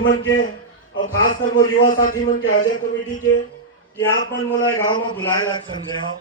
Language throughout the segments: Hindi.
मन के और खासकर वो युवा साथी मन के अजय कमेटी के कि आप मन मोला गांव में बुलाए लायक समझे हो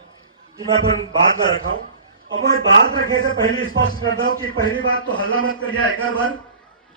कि मैं अपन बात ला रखा हूँ। और मैं बात रखे से पहले स्पष्ट कर दूं कि पहली बात तो हल्ला मत करिए एक बार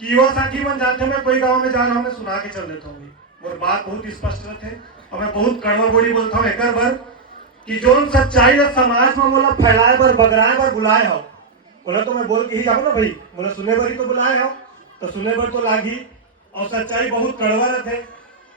कि युवा साथी मन जाते मैं कोई गांव में जा रहा हूँ मैं सुना के चल देता हूँ और बात बहुत स्पष्ट रहते और मैं बहुत कड़वा बोली बोलता हूँ एक बार कि जो सच्चाई समाज में बोला फैलाए बर बगराए बर बुलाए हो बोला तो मैं बोल के ही जाऊँ ना भाई बोला सुने बर ही तो बुलाए हो तो सुने बर तो लागी और सच्चाई बहुत कड़वा रहते।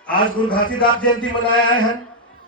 आज गुरु घासीदास जयंती मनाया है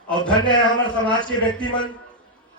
और धन्य है हमारे समाज के व्यक्ति मन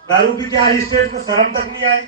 दारू पी के आज स्टेज में शर्म तक नहीं आए।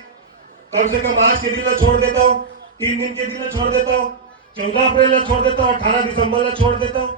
कम से कम आज के दिन छोड़ देता हूँ 3 दिन के दिन छोड़ देता हूँ 14 अप्रैल छोड़ देता हूँ 18 दिसंबर छोड़ देता हूँ।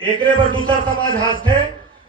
एक पर दूसरा समाज हास्ते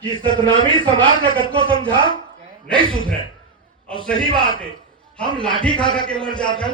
कि सतनामी समाज जगत को समझा नहीं सुधरे और सही बात है हम लाठी खा के मर जाते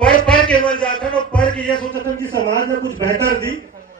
पढ़ के मर जाते और पढ़ के ये सोचते कि समाज में कुछ बेहतर दी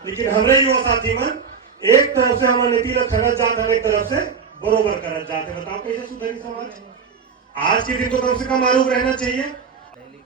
लेकिन हमारे युवा साथी मन एक तरफ से हमारे नीति लोग खरच जाते हैं एक तरफ से बरोबर करत जाते। बताओ कैसे सुधरी समाज। आज के दिन तो कम से कम आरोप रहना चाहिए।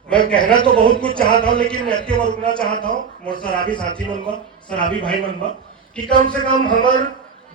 मैं कहना तो बहुत कुछ चाहता हूँ लेकिन मैं क्यों रुकना चाहता हूँ मोर शराबी साथी मन शराबी भाई मन कि कम से कम हमार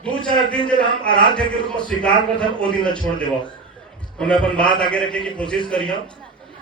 2-4 दिन जब हम आराध्य के रूप में स्वीकार करते हैं वो दिन छोड़ देवा और मैं अपन बात आगे रखने की कोशिश करिए।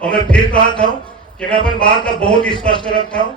और मैं फिर कहा था कि मैं अपन बात का बहुत स्पष्ट रखता हूँ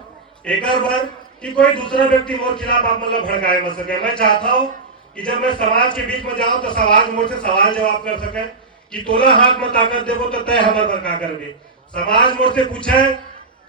एक बार कि कोई दूसरा व्यक्ति मोर खिलाफ आप मतलब भड़काए मत सके। मैं चाहता हूँ कि जब मैं समाज के बीच में जाऊं तो समाज मोर से सवाल जवाब कर सके कि तोला हाथ में ताकत देवो तो तय हमारे पर का करबे। समाज मोर से पूछे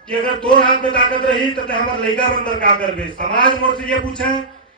कि अगर तोर हाथ में ताकत रही तो तय हमारे लड़का बंदर का करबे। समाज मोर से ये पूछे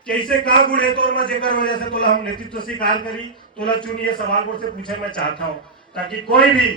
कि ऐसे का गुण है तोर में जेकर वजह से तोला हम नेतृत्व स्वीकार करी तोला चुनिए। सवाल मोर से पूछे मैं चाहता हूँ ताकि कोई भी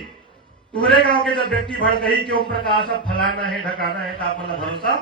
तुम्हारे गांव के जब व्यक्ति भड़कही कि ओम प्रकाश अब फलाना है ढकाना है तो आप मतलब भरोसा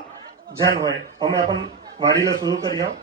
जन होए। और मैं अपन वाड़ी ला शुरू करियो।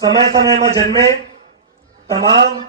समय समय में जन्मे तमाम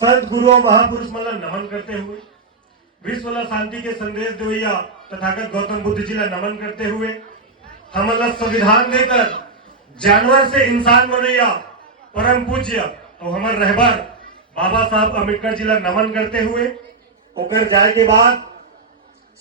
संत गुरुओं महापुरुष मतलब नमन करते हुए विश्व ला शांति के संदेश देवैया तथागत गौतम बुद्ध जी ला नमन करते हुए हम संविधान देकर जानवर से इंसान बनैया परम पूज्य और हमारे रहबर बाबा साहब अम्बेडकर जी ला नमन करते हुए ओकर जाए के बाद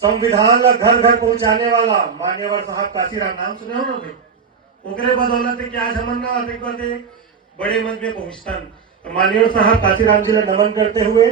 संविधान ला घर घर पहुंचाने वाला मान्यवर साहब काशीराम नाम सुने हो ना भाई ओकरे बदौलत है कि आज हम ना बड़े मंच में पहुंचतन तो मान्यवर साहब काशीराम जी ला नमन करते हुए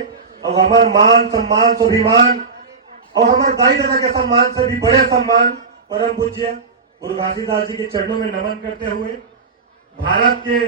और हमारे मान सम्मान स्वाभिमान और हमारे दाई दादा के सम्मान से भी बड़े सम्मान परम पूज्य गुरु घासीदास जी के चरणों में नमन करते हुए भारत के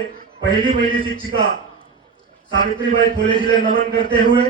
पहली शिक्षिका सावित्रीबाई फुले जी ला नमन करते हुए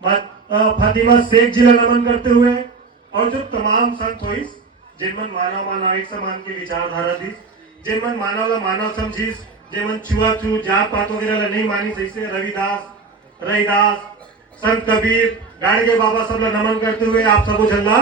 फातिमा शेख जी ला नमन करते हुए और जो तमाम संत हुई जिनमन मानव एक समान की विचारधारा थी जिनमन मानव ला मानव समझीस जिनमन छुआछूत जात पात वगैरह ला नहीं मानी जैसे रविदास संत कबीर गाड़गे बाबा सब ला नमन करते हुए आप सबको झल्ला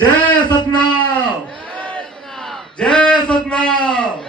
जय सतनाम जय सतनाम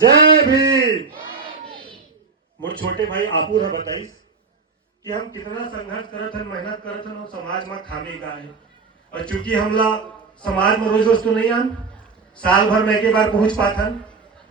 जय भीम। मोर छोटे भाई आपूर है बताइस कि हम कितना संघर्ष करत हन मेहनत करत हन और समाज में खामी का है और चूंकि हमला समाज में रोज तो नहीं आन साल भर में एक बार पहुंच पाथन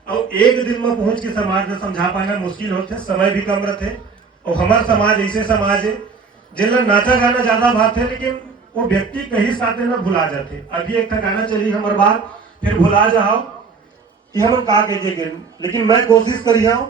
और एक दिन में पहुंच के समाज में समझा पाना मुश्किल होते समय भी कम रहते और हमारा समाज ऐसे समाज है जिनला नाचा गाना ज्यादा भात है लेकिन वो व्यक्ति कहीं साथे न भुला जाते। अभी एक गाना चली हमारे बात फिर भुला जाओ कि हम का कहिए लेकिन मैं कोशिश करी हूँ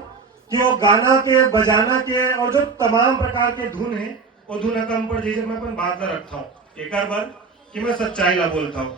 कि वो गाना के बजाना के और जो तमाम प्रकार के धुन है वो धुन कम पर जैसे मैं अपन बात रखता हूँ एक बार कि मैं सच्चाई ला बोलता हूँ।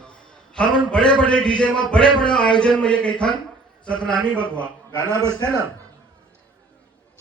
हम बड़े डीजे में बड़े आयोजन में ये कहथन सतनामी बगवा गाना बजते ना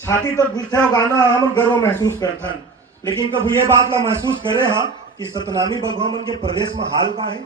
छाती तक बुझते हो गाना हम गर्व महसूस करथन लेकिन कभी ये बात ला महसूस करे हा कि सतनामी बगवा मन के प्रदेश में हाल का है।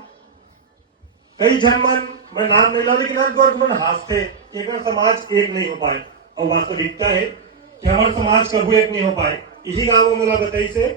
कई जन मन मैं नाम नहीं ला लेकिन हर वर्ग मन हासते एक समाज एक नहीं हो पाए और वास्तविकता है कि हमारे समाज कभी एक नहीं हो पाए। इसी गाँव में मला बताई से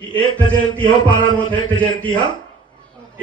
कि एक जयंती हो पारा मत है एक जयंती है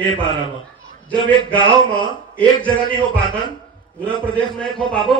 ए पारा मत। जब एक गांव में एक जगह नहीं हो पातन पूरा प्रदेश में एक हो पाबो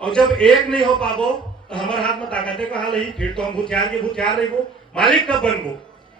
और जब एक नहीं हो पाबो तो हमारे हाथ में ताकतें कहाँ रही फिर तो हम भूतियार रही मालिक कब बनबो।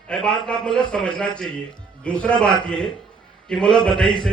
ये बात आप मतलब समझना चाहिए। दूसरा बात ये है कि मतलब बताई से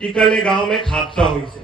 कि कल गांव में हादसा हुई से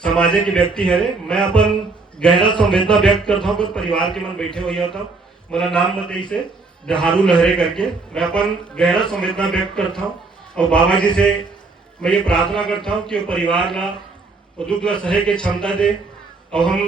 समाज के व्यक्ति है मैं अपन गहरा संवेदना व्यक्त करता हूँ परिवार के मन बैठे हुए था मेरा नाम बताई से दहारू लहरे करके मैं अपन गहरा संवेदना व्यक्त करता हूँ और बाबा जी से मैं ये प्रार्थना करता हूँ कि परिवार ला वो दुख ला सहे के क्षमता दे और हम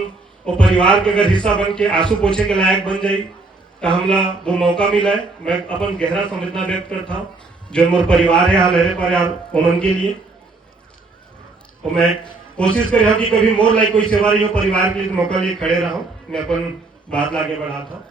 वो परिवार के अगर हिस्सा बन के आंसू पोछे के लायक बन जाई तो हमला वो मौका मिला है। मैं अपन गहरा संवेदना व्यक्त करता हूँ जो मोर परिवार है हाल पर यार उमन के लिए। और मैं कोशिश कर रहा हूँ कि कभी मोर लाइक कोई सेवा रही हो परिवार के लिए मौका लिए खड़े रहो, मैं अपन बात लागे बढ़ाता हूँ।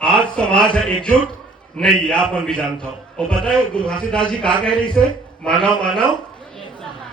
आज समाज है एकजुट नहीं, आप मन भी जानता हूँ। और पता है गुरु घासीदास जी कहा कह रही से मानव मानव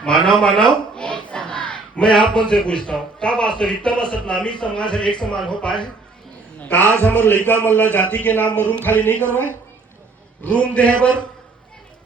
मानव मानव। मैं आप मन से पूछता हूँ क्या वास्तविकता में सतनामी समाज है एक समान हो पाए? काज हमर लड़का मल्ला जाति के नाम में रूम खाली नहीं करवाए, रूम देहे बर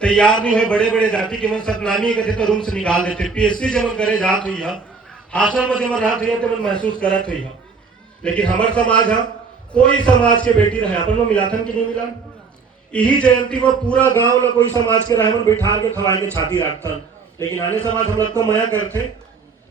तैयार नहीं है। बड़े बड़े जाति के मन सतनामी कहते तो रूम से निकाल देते। पीएससी जमन करे जात हुई है, हासिल में जमन रात हुई है तो मन महसूस करत हुई है। लेकिन हमार समाज है कोई समाज के बेटी रहे अपन में मिलाथन की नहीं मिला। यही जयंती में पूरा गांव ला कोई समाज के रहे मन बैठा के खवाए के छाती राखतन। लेकिन आने समाज हम लोग को मया करते,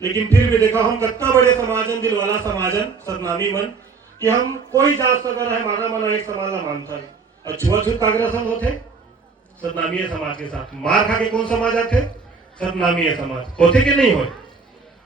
लेकिन फिर भी देखो हम कितना बड़े समाजन दिल वाला समाजन सतनामी मन कि हम कोई जात अगर है माना माना एक समाज ला मानता है। और छुआछूत कागरसन होते सतनामी समाज के साथ मार खा के कौन समाज आते? सतनामी समाज होते कि नहीं हो?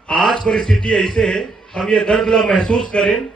आज परिस्थिति ऐसे है हम ये दर्द ला महसूस करें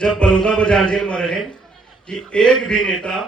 जब बलौदा बाजार जेल में रहे कि एक भी नेता,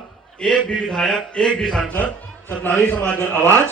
एक भी विधायक, एक भी सांसद सतनामी समाज पर आवाज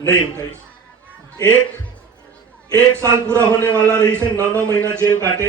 नहीं उठाई। एक साल पूरा होने वाला रही से 9 महीना जेल काटे।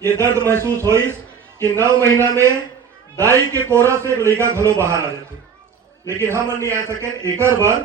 ये दर्द महसूस हुई कि 9 महीना में दाई के कोरा से एक लड़का घलो बाहर आ जाते। लेकिन हम नहीं आ सके एक बार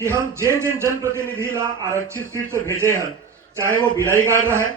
कि हम जिन जिन जनप्रतिनिधि ला आरक्षित सीट से भेजे हैं, चाहे वो बिलाईगढ़ रहे,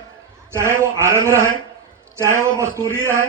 चाहे वो आरंग रहे, चाहे वो मस्तूरी रहे,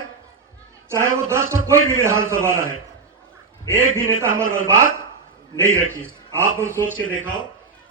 चाहे वो 10 कोई भी विधानसभा रहे, एक भी नेता हमारे बर्बाद नहीं रखी। आप उन सोच के देखाओ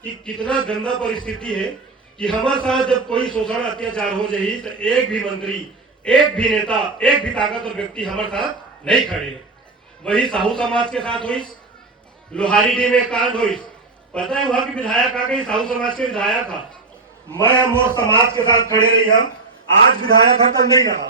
कि कितना गंदा परिस्थिति है कि हमारे साथ जब कोई शोषण अत्याचार हो जाए तो एक भी मंत्री, एक भी नेता, एक भी ताकतवर व्यक्ति हमारे साथ नहीं खड़े। वही साहू समाज के साथ हुई, लोहारी डी में कांड हुई। पता है वहां की विधायक आ गई, साहू समाज के विधायक था। मैं हम और समाज के साथ खड़े रही हम। आज विधायक कल नहीं रहा,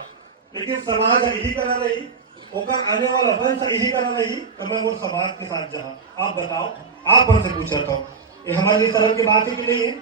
लेकिन समाज यही करा रही, ओकर आने वाला वंश यही करा रही तो मैं वो समाज के साथ जहाँ। आप बताओ, आप हमसे पूछता हूँ ये हमारे लिए सरल की बात है कि नहीं है?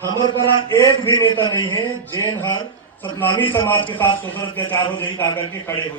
हमारे तरह एक भी नेता नहीं है जैन हर सतनामी समाज के साथ शोषण अत्याचार हो जाए आकर के खड़े हो।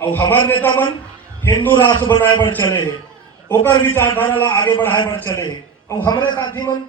और हमारे नेता मन हिंदू राष्ट्र बनाए बढ़ चले है, ओकर विचारधारा ला आगे बढ़ाए बढ़ चले है। और हमारे साथी मन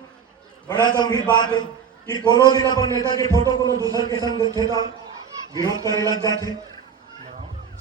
बड़ा गंभीर बात है कि कोनो दिन अपन नेता के फोटो कोनो दूसरे के संग देखे तो विरोध करे लग जाते।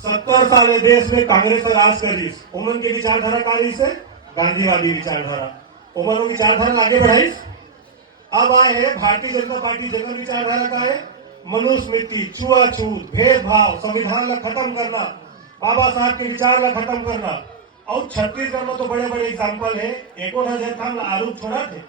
70 साल देश में कांग्रेस राज करी, उमन के विचारधारा का रही से गांधीवादी विचारधारा, उमन विचारधारा आगे बढ़ाई। अब आए है भारतीय जनता पार्टी, जन विचारधारा का है मनुस्मृति, छुआछूत, भेदभाव, संविधान ला खत्म करना, बाबा साहब के विचार ला खत्म करना। और छत्तीसगढ़ में तो बड़े बड़े एग्जाम्पल है। एको हम आरोप छोड़ा थे,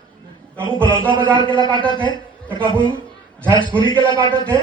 कबू बलौदा बाजार के ला काटा थे, तो कबू झंझपुरी के ला काटा थे,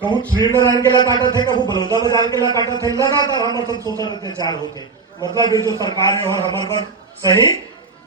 कबू श्रीनारायण के ला काटा थे, कबू बलौदा बाजार के ला काटा थे। लगातार हमारे सब शोषण अत्याचार होते। मतलब ये जो सरकार है और हमारे पर सही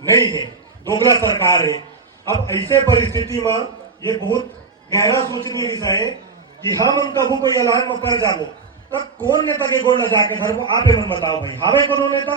नहीं है, दोगला सरकार है। अब ऐसे परिस्थिति में ये बहुत गहरा सोचनीय विषय है कि हम कबू कोई ऐलान में पड़ जाबो तो कौन नेता के गोड़ न जाके धरबो? आप मन बताओ भाई, हावे कोनो नेता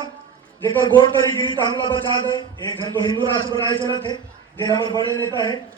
जेकर गोड़ तरी गिरी तो हमला बचा दे? एक जन तो हिंदू राष्ट्र बनाए चलत है, जिन हमारे बड़े नेता है,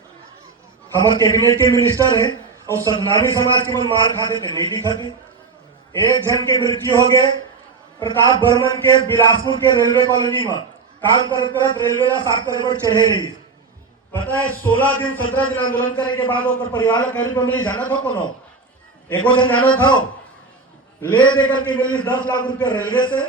हमारे कैबिनेट के मिनिस्टर है, और सतनामी समाज के मन मार खाते थे नहीं दिखाते। एक जन के मृत्यु हो गए प्रताप बर्मन के बिलासपुर के रेलवे कॉलोनी में काम करत करत रेलवे ला साफ करे पर चढ़े रही। पता है 16 दिन 17 दिन आंदोलन करने के बाद ओकर परिवार ला करीब मिली जाना था कोनो एको जन जाना था ले देकर के मिली 10 लाख रुपया रेलवे से,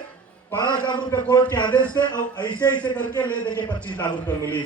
5 लाख रुपया कोर्ट के आदेश से, और ऐसे ऐसे करके ले देके 25 लाख रुपया मिली।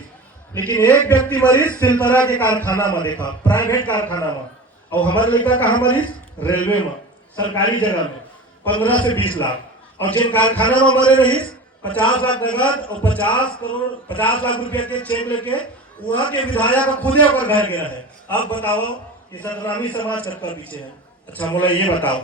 लेकिन एक व्यक्ति मरीज सिलतरा के कारखाना में देखा, प्राइवेट कारखाना में, और हमारे लड़का कहा मरीज रेलवे में, सरकारी जगह में 15 से 20 लाख। और जिन कारखाना में मरे रही 50 लाख नगद और 50 लाख रुपया के चेक लेके वहां के विधायक खुद ही होकर घर गिरा है। अब बताओ कि सतनामी समाज सबका पीछे है। अच्छा बोला ये बताओ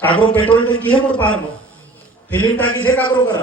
काकरो पेट्रोल टंकी है मोर पार में, फिल्म टाकी से काकरो करा,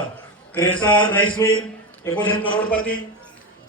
क्रेशर, राइस मिल, एको जन करोड़पति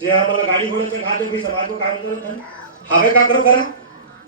जे हमारा गाड़ी घोड़े पे खाते भी समाज को काम करते हैं, हावे काकरो करा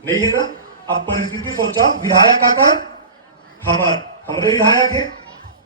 नहीं है ना। अब परिस्थिति सोचो, विधायक काकर हमारे विधायक है,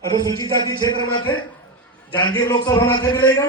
अनुसूचित जाति क्षेत्र में थे, जांगीर लोकसभा में थे मिलेगा।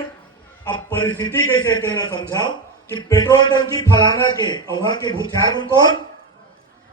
अब परिस्थिति कैसे तेना समझाओ कि पेट्रोल टंकी फलाना के और वहां के भूथियार मन कौन?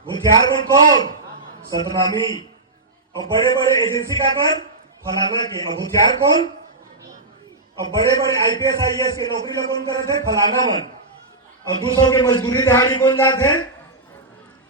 भूथियार मन कौन? सतनामी। और बड़े बड़े एजेंसी का कर फलाना के, और भूथियार कौन? और बड़े बड़े आईपीएस आईएएस के नौकरी लोग कौन करते? फलाना मन। और दूसरों के मजदूरी दिहाड़ी कौन जाते हैं?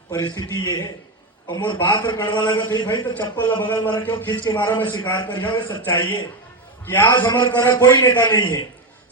परिस्थिति ये है। और मोर बात और कड़वा लगा थी भाई, तो चप्पल ला बगल में रखे खींच के मारा मैं शिकार कर सच्चाई है कि आज हमारे तरह कोई नेता नहीं है।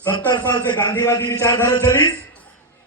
70 साल से गांधीवादी विचारधारा चलीस,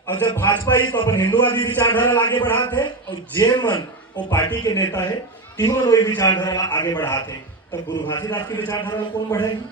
और जब भाजपा ही तो अपन हिंदूवादी विचारधारा आगे बढ़ाते, और जेन मन वो पार्टी के नेता है तीनों वही विचारधारा आगे बढ़ाते। तो गुरु घासीदास की विचारधारा कौन बढ़ाएगी?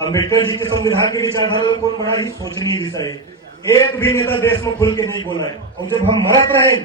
अम्बेडकर जी के संविधान की विचारधारा कौन बढ़ाएगी? सोचनीय विषय है। एक भी नेता देश में खुल के नहीं बोला है। और जब हम मरत रहे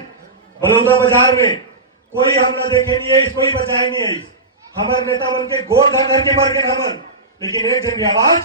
बलौदा बाजार में, कोई हम ना देखे नहीं है, कोई बचाए नहीं है। हमारे नेता बन के गोर धर के मर गए हमन, लेकिन एक जन की आवाज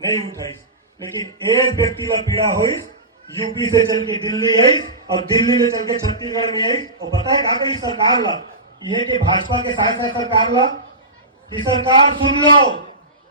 नहीं उठाई। लेकिन एक व्यक्ति ला पीड़ा हुई, यूपी से चल के दिल्ली आई, और दिल्ली से चल के छत्तीसगढ़ में आई। और पता है कहा इस सरकार ला, ये कि भाजपा के साथ साथ सरकार ला कि सरकार सुन लो,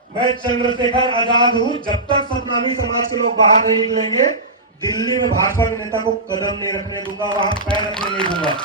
मैं चंद्रशेखर आजाद हूं, जब तक सतनामी समाज के लोग बाहर नहीं निकलेंगे, दिल्ली में भाजपा के नेता को कदम नहीं रखने दूंगा, वहां पैर रखने नहीं दूंगा।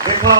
देखो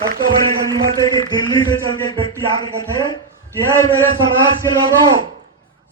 तब तो बड़े गनीमत है कि दिल्ली से चल के व्यक्ति आके कहते हैं कि है मेरे समाज के लोगों,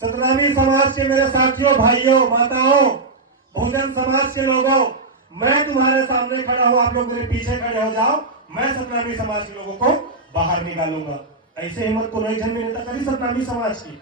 सतनामी समाज के मेरे साथियों, भाइयों, माताओं, बहुजन समाज के लोगों, मैं तुम्हारे सामने खड़ा हूं, आप लोग मेरे पीछे खड़े हो जाओ, मैं सतनामी समाज के लोगों को बाहर निकालूंगा। ऐसे हिम्मत को नहीं जन में नेता करी सतनामी समाज की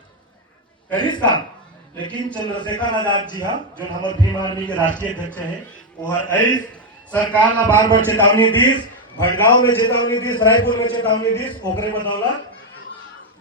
करीस का। लेकिन चंद्रशेखर आजाद जी जो हमारे भीम आर्मी के राष्ट्रीय अध्यक्ष है, वो सरकार ने बार बार चेतावनी दी, भटगांव में चेतावनी दी, रायपुर में चेतावनी दी, ओकरे बदौलत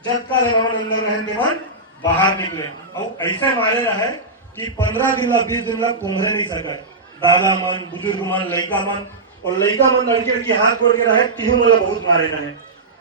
जब का अंदर रहने मन बाहर निकले। और ऐसे मारे रहे कि 15 दिन ला 20 दिन ला कुंभरे नहीं सके। दादा मन, बुजुर्ग मन, लड़का मन, और लड़का मन लड़के हाथ जोड़ के रहे, तीनों मतलब बहुत मारे रहे।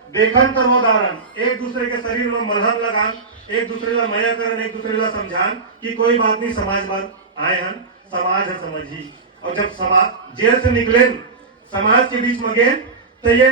देखन तो उदाहरण, एक दूसरे के शरीर में मलहम लगान, एक दूसरे ला मया करन, एक दूसरे ला समझान कि कोई बात नहीं, समाजवाद आए हन, समाज है समझी। और जब समाज जेल से निकले, समाज के बीच में गए, तो ये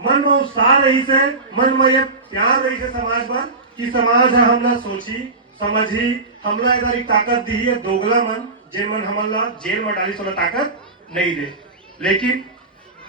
मन में उत्साह रही से, मन में ये प्यार रही से समाजवाद कि समाज है हमला सोची समझी, हमला इधर एक ताकत दी है। दोगला मन जे मन हमला जेल में डाली सोला ताकत नहीं दे। लेकिन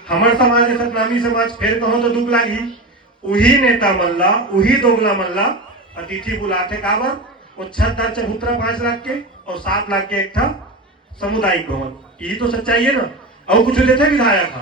हमारे समाज है सतनामी समाज, फिर कहो तो दुख लागी, वही नेता मल्ला, वही दोगला मल्ला अतिथि बुलाते काबर, वो छत दर चबूतरा 5 लाख के और 7 लाख के एक था सामुदायिक भवन। यही तो सच्चाई है ना। और कुछ देते विधायक था,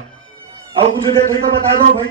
और कुछ देते तो बता दो भाई।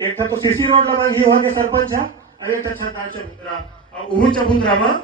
एक था तो सीसी रोड लमांगी वहां के सरपंच है, और एक था छत दर चबूतरा, और वही चबूतरा में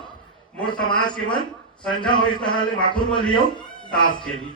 मोर समाज के मन संझा हो इस तरह ले माखुर में लियो ताश खेली।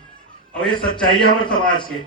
और ये सच्चाई है हमारे समाज के,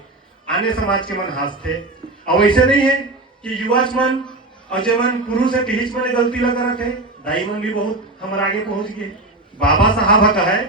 आने समाज के मन हंसते। और ऐसे नहीं है कि युवा मन और जवन पुरुष है टिहिच मन गलती लगा रखे, दाई मन भी बहुत हमारे आगे पहुंच गए। बाबा साहब का है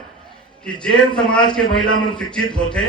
कि जैन समाज के महिला मन शिक्षित होते,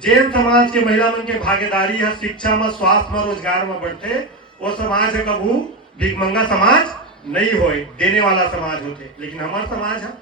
जैन समाज के महिला मन के भागीदारी है शिक्षा में, स्वास्थ्य में, रोजगार में बढ़ते, वो समाज है कबू भिकमंगा समाज नहीं होए, देने वाला समाज होते। लेकिन हमारा समाज है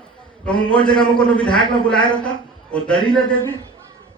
कहूँ मोर जगह में कोनो विधायक में बुलाया रहता, वो दरी ला दे दे,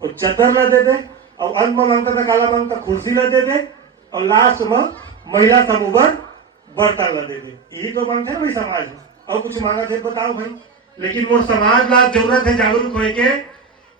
वो चद्दर ला दे दे, और अंत में मांगता था काला मांगता कुर्सी ला दे दे, और लास्ट में महिला समूह पर बर्तन ला दे दे। यही तो मांगते है भाई समाज है। और कुछ मांगा थे बताओ भाई। लेकिन मोर समाज ला जरूरत है जागरूक होए के,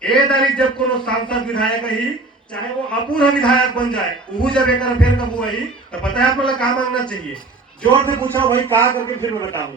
ए तारीख जब कोनो सांसद विधायक ही, चाहे वो अपूर्ण विधायक बन जाए, वो जब एक फिर कबू आई, तो पता है आप मतलब क्या मांगना चाहिए? जोर से पूछो भाई का करके फिर मैं बताऊं।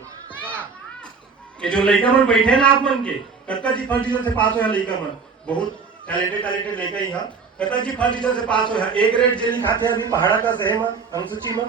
कि जो लड़का मन बैठे ना आप मन के, कत्ता जी फर्स्ट डिवीजन से पास हुआ लड़का मन, बहुत टैलेंटेड लड़का ही है। कत्ता जी फर्स्ट डिवीजन से पास हुआ, एक रेट जे लिखाते अभी पहाड़ा का सही में अनुसूची में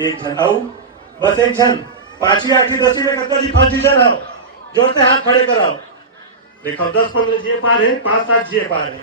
एक जन, और बस एक जन 5वीं 8वीं 10वीं में कत्ता जी फर्स्ट डिवीजन आओ, जोर से हाथ खड़े कराओ। देखो 10-15 जीए पार है, 5-7 जीए पार है।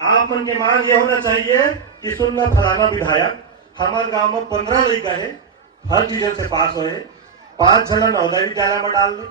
आप मन के मांग ये होना चाहिए कि सुनना फलाना विधायक हमारे गांव में 15 लड़का है फर्स्ट डिवीजन से पास हुए, 5 जन नवोदय विद्यालय में डाल दे,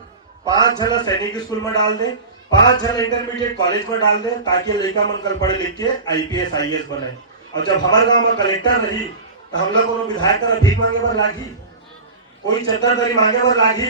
5 जन सैनिक स्कूल में डाल दे, 5 जन इंटरमीडिएट कॉलेज में डाल दे, ताकि लड़का मन कल पढ़े लिख के IPS IAS बने। और जब हमारे गांव में कलेक्टर रही तो हम लोग को विधायक का भीख मांगे पर लागी, कोई चद्दर दरी मांगे पर लागी,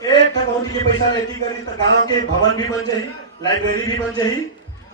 एक ठकौती के पैसा लेती करी तो गांव के भवन भी बन जाही, लाइब्रेरी भी बन जाही,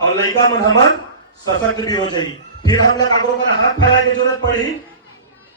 और लड़का मन हमार सशक्त भी हो जाही। फिर हम लोग आगो कर हाथ फैला के जरूरत पड़ी।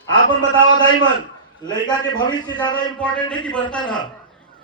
आप मन बताओ दाई मन, लड़का के भविष्य से ज्यादा इंपॉर्टेंट है कि बर्तन है?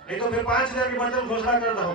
नहीं तो फिर 5,000 के बर्तन घोषणा कर दो,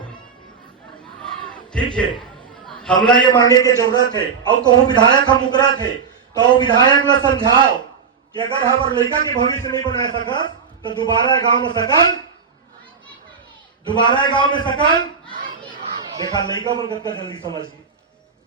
ठीक है, हमला ये मांगे के जरूरत है। और कहूँ विधायक हम उकरा थे तो विधायक ने समझाओ कि अगर हमारे लड़का के भविष्य नहीं बना सकत तो दोबारा गांव में सकल देखा लड़का मन कब जल्दी समझ गई।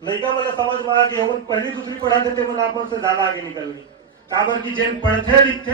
लड़का मतलब समझ में आ कि हम पहली दूसरी पढ़ाते थे मन आपन से ज्यादा आगे निकल गई। काबर की जिन पढ़ते लिखते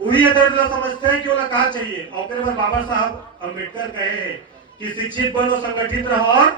वही अदर समझते हैं कि वो का चाहिए। और बाबा साहब अम्बेडकर कहे हैं कि शिक्षित बनो, संगठित रहो और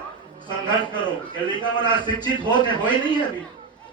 संघर्ष करो। लड़का मन आज शिक्षित होते हो ही नहीं है। अभी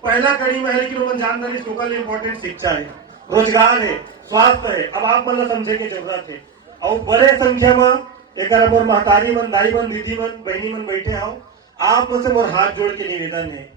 पहला कड़ी में है कि रोमन जानकारी सोकल इम्पोर्टेंट शिक्षा है, रोजगार है, स्वास्थ्य है। अब आप मतलब समझे की जरूरत है। और बड़े संख्या में एक महतारी मन, दाई मन, दीदी मन, बहनी मन बैठे हो, आप से मोर हाथ जोड़ के निवेदन है,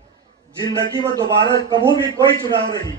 जिंदगी में दोबारा कभी भी कोई चुनाव रही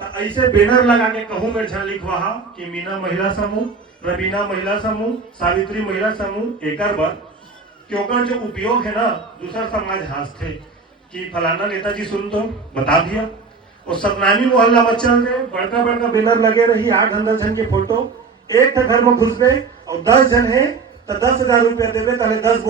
तो ऐसे बैनर लगा के कहूँ में झन लिखवा कि मीना महिला समूह, रवीना महिला समूह, सावित्री महिला समूह एक बार क्योंकि जो उपयोग है ना दूसरा समाज हंसते कि फलाना नेताजी सुन तो बता दिया। और सतनामी मोहल्ला में चल रहे बड़का बड़का बैनर लगे रही, 8-10 जन के फोटो, एक घर में घुस गए और 10 जन है तो 10,000 रुपया देवे, पहले 10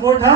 बोठा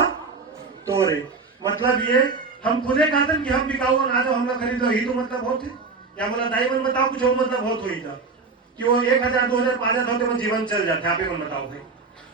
तोरे। मतलब ये हम खुदे कहते कि हम बिकाऊ ना जो हमला खरीद लो, यही तो मतलब होते। या मतलब दाई मन बताओ कुछ और मतलब होत हुई था कि वो 1,000 2,000 5,000 होते जीवन चल जाते। आप ही मन बताओ भाई,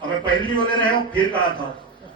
हमें पहली बोले रहे हो फिर कहा था।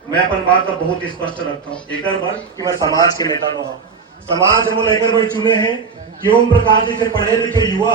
मैं अपन बात का बहुत स्पष्ट रखता हूँ एक बार कि मैं समाज के नेता न हूँ। समाज हम लेकर भाई चुने हैं कि ओम प्रकाश जी से पढ़े लिखे युवा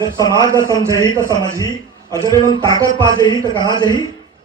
जब समाज का समझे तो समझी, और जब एवं ताकत पा जाही तो कहाँ जाही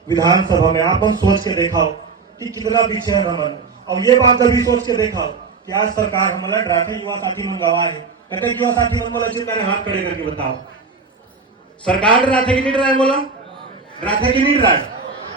विधानसभा में। आप सोच के देखाओ कि कितना पीछे है हमन। और ये बात अभी सोच के देखाओ कि आज सरकार हमारा ड्राफे युवा साथी मन गवाह है। कहते युवा साथी मन बोला चिंता हाथ खड़े करके बताओ सरकार डराते कि नहीं डराए, बोला डराते कि नहीं डराए।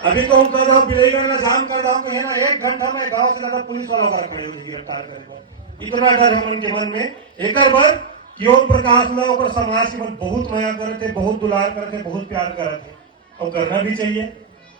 अभी तो हम कह रहा हूँ बिलईगढ़ जाम कर रहा हूँ ना 1 घंटा में गाँव से ज्यादा पुलिस वालों का खड़े हो गिरफ्तार करे। इतना डर है मन के मन में। एक बार कि ओम प्रकाश और समाज के मन बहुत माया करते, बहुत दुलार करते, बहुत प्यार करते और करना भी चाहिए।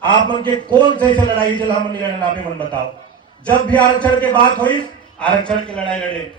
आप मन के कौन से लड़ाई चला मन लड़ना पे मन बताओ। जब भी आरक्षण की बात हुई आरक्षण की लड़ाई लड़े,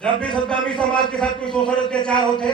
जब भी सत्तामी समाज के साथ कोई शोषण अत्याचार होते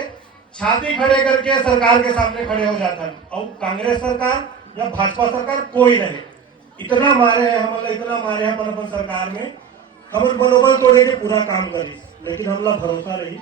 छाती खड़े करके सरकार के सामने खड़े हो जाता। और कांग्रेस सरकार या भाजपा सरकार कोई नहीं, इतना मारे हैं हम, इतना मारे हैं अपन सरकार में। हम मनोबल तोड़े के पूरा काम करी, लेकिन हमला भरोसा रही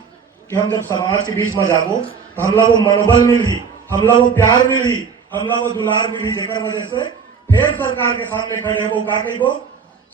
कि हम जब समाज के बीच में जाबो तो हमला वो मनोबल मिली, हमला वो प्यार मिली, हमला वो दुलार मिली, जेकर वजह से फिर सरकार के सामने खड़े हो का कही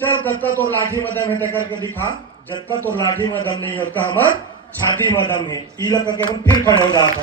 चल कत्का तो लाठी में दम है करके दिखा, जबका तो लाठी में दम नहीं होता हमार छाती में दम है, ई लगा के फिर खड़े हो जाता।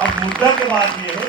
अब मुद्दा के बात ये है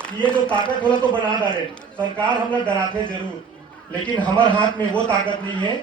कि ये जो ताकत होला तो बना डाले सरकार, हमला डराते जरूर, लेकिन हमारे हाथ में वो ताकत नहीं है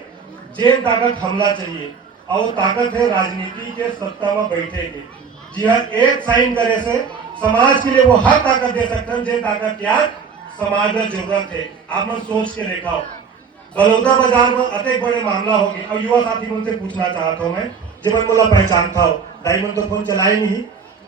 जे ताकत हमला चाहिए। और वो ताकत है राजनीति के सत्ता में बैठे के। जी हाँ, एक साइन करे से समाज के लिए वो हर ताकत दे सकते हैं जे ताकत क्या समाज में जरूरत है। आप मन सोच के देखाओ, बलौदा बाजार में अनेक बड़े मामला हो गए। और युवा साथी मन से पूछना चाहता हूँ मैं, जब मन बोला पहचानता हो, दाई मन तो फोन चलाए नहीं,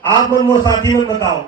आप मन मोर साथी मन बताओ,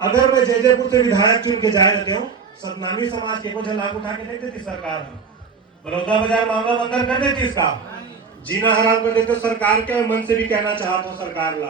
अगर मैं जयजयपुर से विधायक चुन के जाए रहते हो, सतनामी समाज के कुछ लाभ उठा के देती थी सरकार, बलौदा बाजार मामला बंद कर देती, इसका जीना हराम कर देते सरकार के। मन से भी कहना चाहता हूँ सरकार ला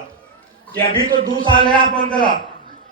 कि अभी तो 2 साल है, आप मन करा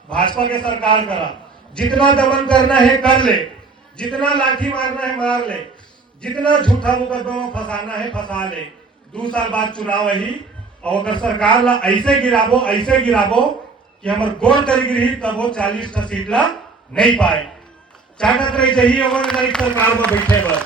भाजपा के सरकार करा, जितना दमन करना है कर ले, जितना लाठी मारना है मार ले, जितना झूठा मुकदमा में फंसाना है फंसा ले। 2 साल बाद चुनाव ही और अगर सरकार ला ऐसे गिराबो कि हमारे गोल कर गिरी तब वो 40 सीट ला नहीं पाए। चाहत रही चाहिए सरकार में बैठे बस।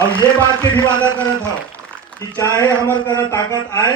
अब ये बात के भी वादा करत था कि चाहे हमारे तरह ताकत आए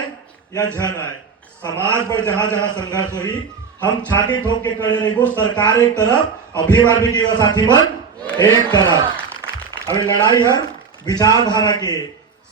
या झन आए, समाज पर जहां जहां संघर्ष हुई हम छाती ठोक के खड़े रहेंगे। सरकार एक तरफ, अभिमान भी युवा साथी मन एक तरफ। अभी लड़ाई हर विचारधारा के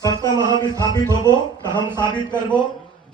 सत्ता में हम स्थापित होबो तो हम साबित करबो,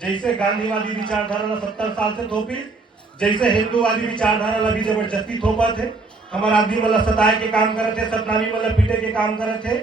जैसे गांधीवादी विचारधारा 70 साल से थोपी, जैसे हिंदूवादी विचारधारा ला भी जबरदस्ती थोपा थे। हमारा आदमी मतलब सताए के काम करे थे, सतनामी मतलब पीटे के काम करे थे।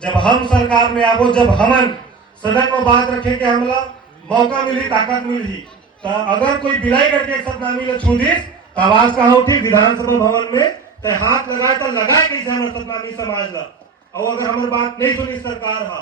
जब हम सरकार में आबो, जब हमन सदन में बात रखे के हमला मौका मिली, ताकत मिली, तो अगर कोई बिलाई करके सतनामी ला छू दी तो आवाज कहाँ उठी विधानसभा भवन में, तो हाथ लगाए तो लगाए कैसे हमारे सतनामी समाज ला। और अगर हमारी बात नहीं सुनी सरकार हा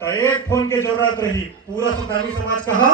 तो एक फोन की जरूरत रही, पूरा सतनामी समाज कहा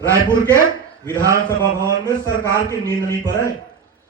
रायपुर के विधानसभा भवन में सरकार की नींद नहीं पड़े।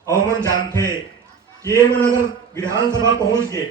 और मन जानते कि ये मन अगर विधानसभा पहुंच गए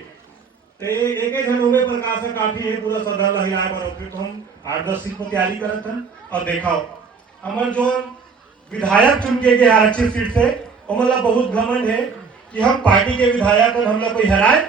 तो एक एक जन ओमे प्रकाश का काफी है पूरा सदन लहिलाए पर फिर तो हम 8-10 सीट पर तैयारी करत हन और देखाओ हमार जो विधायक चुन के गए आरक्षित सीट से मतलब बहुत घमंड है कि हम पार्टी के विधायक हम लोग कोई हराए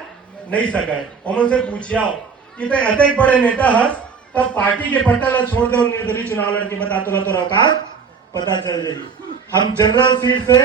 नहीं सके। उमन से पूछियाओ कि ते अतक बड़े नेता हस तब पार्टी के पट्टा ला छोड़ दे और निर्दलीय चुनाव लड़के बता तो औकात पता चल जाएगी। हम जनरल सीट से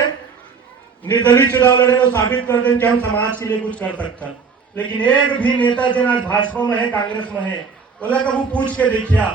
निर्दलीय चुनाव लड़े तो साबित कर दें कि हम समाज के लिए कुछ कर सकते हैं। लेकिन एक भी नेता जो आज भाजपा में है कांग्रेस में है बोला कबू पूछ के देखिया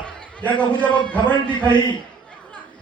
या कबू जब घमंड दिखाई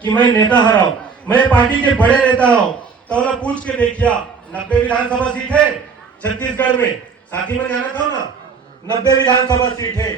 कि मैं नेता हराऊ मैं पार्टी के बड़े नेता हूँ तो बोला पूछ के देखिया 90 विधानसभा सीट है छत्तीसगढ़ में साथी में जाना था ना 90 विधानसभा सीट है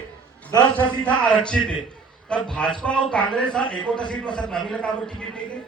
10 सीट आरक्षित है तब भाजपा और कांग्रेस एकोटा सीट में सतनामी काबर टिकट नहीं दे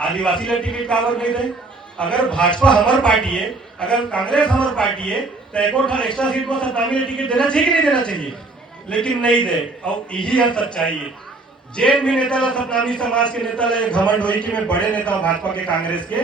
आदिवासी ला टिकट काबर नहीं दे। अगर भाजपा हमार पार्टी है अगर कांग्रेस हमार पार्टी है तो एकोटा एक्स्ट्रा सीट में सतनामी ला टिकट देना चाहिए कि नहीं देना चाहिए लेकिन नहीं दे और यही है सच्चाई है। जेन भी नेता ला सतनामी समाज के नेता ला घमंड हुई कि मैं बड़े नेता हूँ भाजपा के कांग्रेस के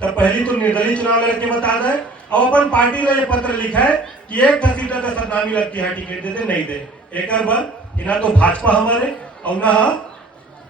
तब पहली तो निर्दलीय चुनाव लड़के बता दे और अपन पार्टी ने पत्र लिखा है कि एक सीट तो सतनामी लगती है टिकट देते नहीं दे एक बार कि ना तो भाजपा हमारे और ना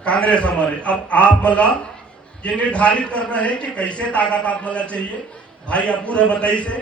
कांग्रेस हमारे। अब आप मतलब ये निर्धारित करना है कि कैसे ताकत आप मतलब चाहिए भाई अब पूरा बताई से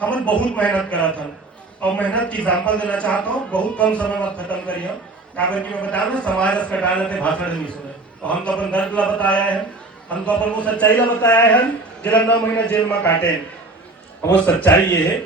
हम बहुत मेहनत करा था और मेहनत की एग्जाम्पल देना चाहता हूँ बहुत कम समय में खत्म करिए कागज की मैं बताया ना समाज कटा लेते भाषण नहीं सुने तो हम तो अपन दर्द ला बताया है हम तो अपन वो सच्चाई ला बताया है जिला 9 महीना जेल में काटे वो सच्चाई ये है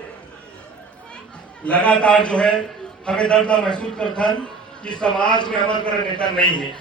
लगातार जो है हमें दर्द महसूस करता कि समाज में हमारे तरह नेता नहीं है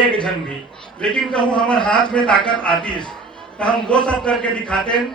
एक जन भी लेकिन कहूँ हमारे हाथ में ताकत आती है तो हम वो सब करके दिखाते हैं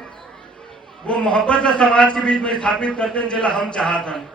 वो मोहब्बत का समाज के बीच में स्थापित करते हैं जिला हम चाहते हैं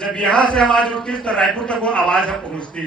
जब यहाँ से आवाज उठती तो रायपुर तक वो आवाज पहुंचती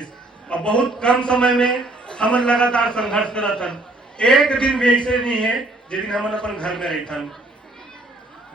और बहुत कम समय में हम लगातार संघर्ष करते एक दिन भी ऐसे नहीं है जिस दिन हम अपन घर में रहते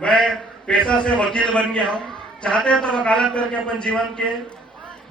मैं पेशा से वकील बन गया हूँ चाहते हैं तो वकालत करके अपन जीवन के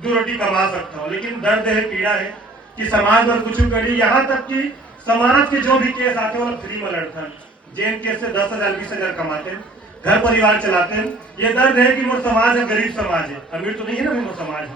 2 रोटी कमा सकता हूँ लेकिन दर्द है पीड़ा है कि समाज और कुछ करी यहाँ तक कि समाज के जो भी केस आते हैं वो फ्री में लड़ते हैं जेल केस से 10,000 20,000 कमाते हैं घर परिवार चलाते हैं। ये दर्द है कि मोर समाज है गरीब समाज है अमीर तो नहीं है ना मोर समाज है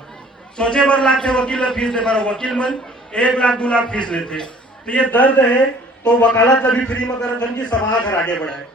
सोचे बार लाख के वकील फीस दे पर वकील मन 1 लाख 2 लाख फीस लेते तो ये दर्द है तो वकालत तभी फ्री में करते कि समाज हर आगे बढ़ाए।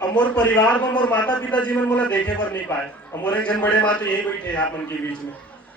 अब मोर परिवार में मोर माता पिता जीवन मोला देखे पर नहीं पाए और मोर एक जन बड़े माँ तो यही बैठे आप मन के बीच में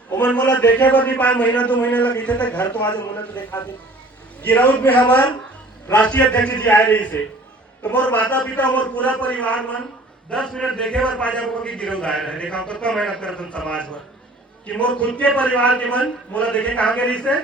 उमन मोला देखे पर नहीं पाए महीना 2 महीने लगे थे घर तो आज मोला तो देखा दे गिरौद में हमार राष्ट्रीय अध्यक्ष जी आए रही से तो मोर माता पिता मोर पूरा परिवार मन 10 मिनट देखे पर पा जाओ कि गिरौद आए रहे देखा तो मेहनत करते समाज पर कि मोर खुद के परिवार के मन मोला देखे कहाँ के रही से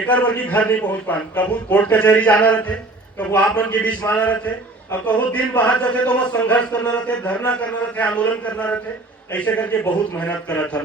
एक वर्गी घर नहीं पहुंच पाए कबू कोर्ट कचहरी जाना रहते कबू आप मन के बीच माना रहते अब कबू दिन बाहर जाते तो वह संघर्ष करना रहते धरना करना रहते आंदोलन करना रहते ऐसे करके बहुत मेहनत करा था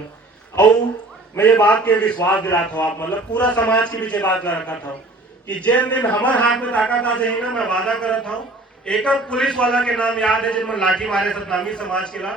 और मैं ये बात के विश्वास दिला था आप मतलब पूरा समाज के बीच बात ला रखा था कि जिन दिन हमारे हाथ में ताकत आ जाएगी ना मैं वादा कर था एक पुलिस वाला के नाम याद है जिनमें लाठी मारे सतनामी समाज के ला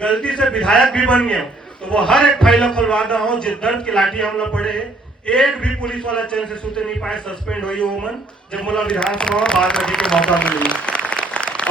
गलती से विधायक भी बन गया तो वो हर एक फाइल खुलवा रहा हूँ जिस दर्द की लाठी हम लोग पड़े है एक भी पुलिस वाला चैन से सूते नहीं पाए सस्पेंड हुई वो मन जब मोला विधानसभा में बात रखने के मौका मिली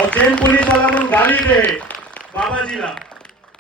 और चैन पुलिस वाला मन गाली दे बाबा जी ला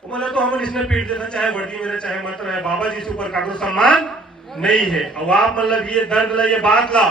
मतलब तो हम इसने पीट देता चाहे वर्दी मेरे चाहे मत रहे बाबा जी से ऊपर काको सम्मान नहीं है। अब आप मतलब ये दर्द ला ये बात ला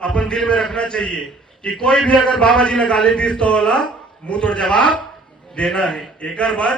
अपन दिल में रखना चाहिए कि कोई भी अगर बाबा जी ने गाली दी तो वाला मुंह तोड़ जवाब देना है। एक बार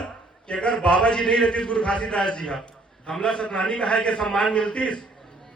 कि अगर बाबा जी नहीं रहती गुरु घासीदास जी हमला सतनामी का है कि सम्मान मिलती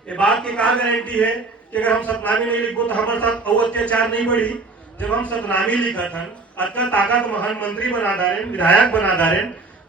ये बात की कहा गारंटी है कि अगर हम सतनामी नहीं लिखो तो हमारे साथ अत्याचार नहीं बढ़ी। जब हम सतनामी लिखा था अतका ताकत महान मंत्री बना दारे विधायक बना दारे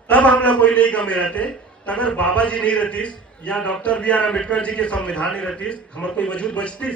तब हम लोग कोई नहीं कमे रहते अगर बाबा जी नहीं रहती या doctor B are Ambedkar ji के संविधान नहीं रहती हमारे कोई वजूद बचती।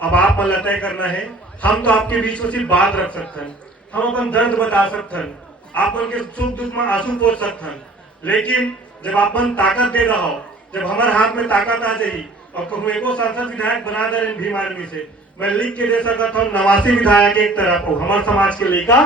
अब आप मतलब तय करना है हम तो आपके बीच में सिर्फ बात रख सकते हैं हम अपन दर्द बता सकते हैं आप उनके सुख दुख में आंसू पोछ सकते हैं लेकिन जब अपन ताकत दे रहा हो जब हमारे हाथ में ताकत आ जाएगी और कहूँ एको सांसद विधायक बना दे रहे भीम आर्मी से मैं लिख के दे सकता हूँ 89 विधायक एक तरफ हो हमारे समाज के लेका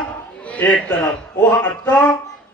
एक तरफ वो अतका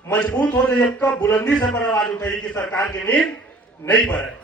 मजबूत हो जाए अतका बुलंदी से पर आवाज उठाई कि सरकार की नींद नहीं पर है।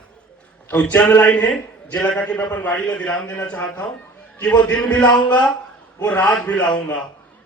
तो चंद लाइन है जो लगा कि मैं अपन वाड़ी का विराम देना चाहता हूँ कि वो दिन भी लाऊंगा वो रात भी लाऊंगा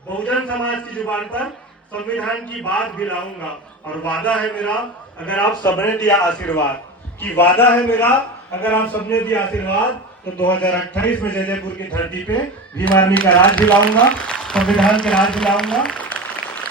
बहुजन समाज की जुबान पर संविधान की बात भी लाऊंगा। और वादा है मेरा, अगर आप सबने दिया आशीर्वाद, कि वादा है मेरा अगर आप सबने दिया आशीर्वाद, तो 2028 में जयदेवपुर की धरती पे भीम आर्मी का राज दिलाऊंगा, संविधान का राज दिलाऊंगा,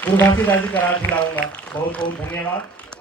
गुरुभाषी राज्य का राज दिलाऊंगा। बहुत बहुत धन्यवाद।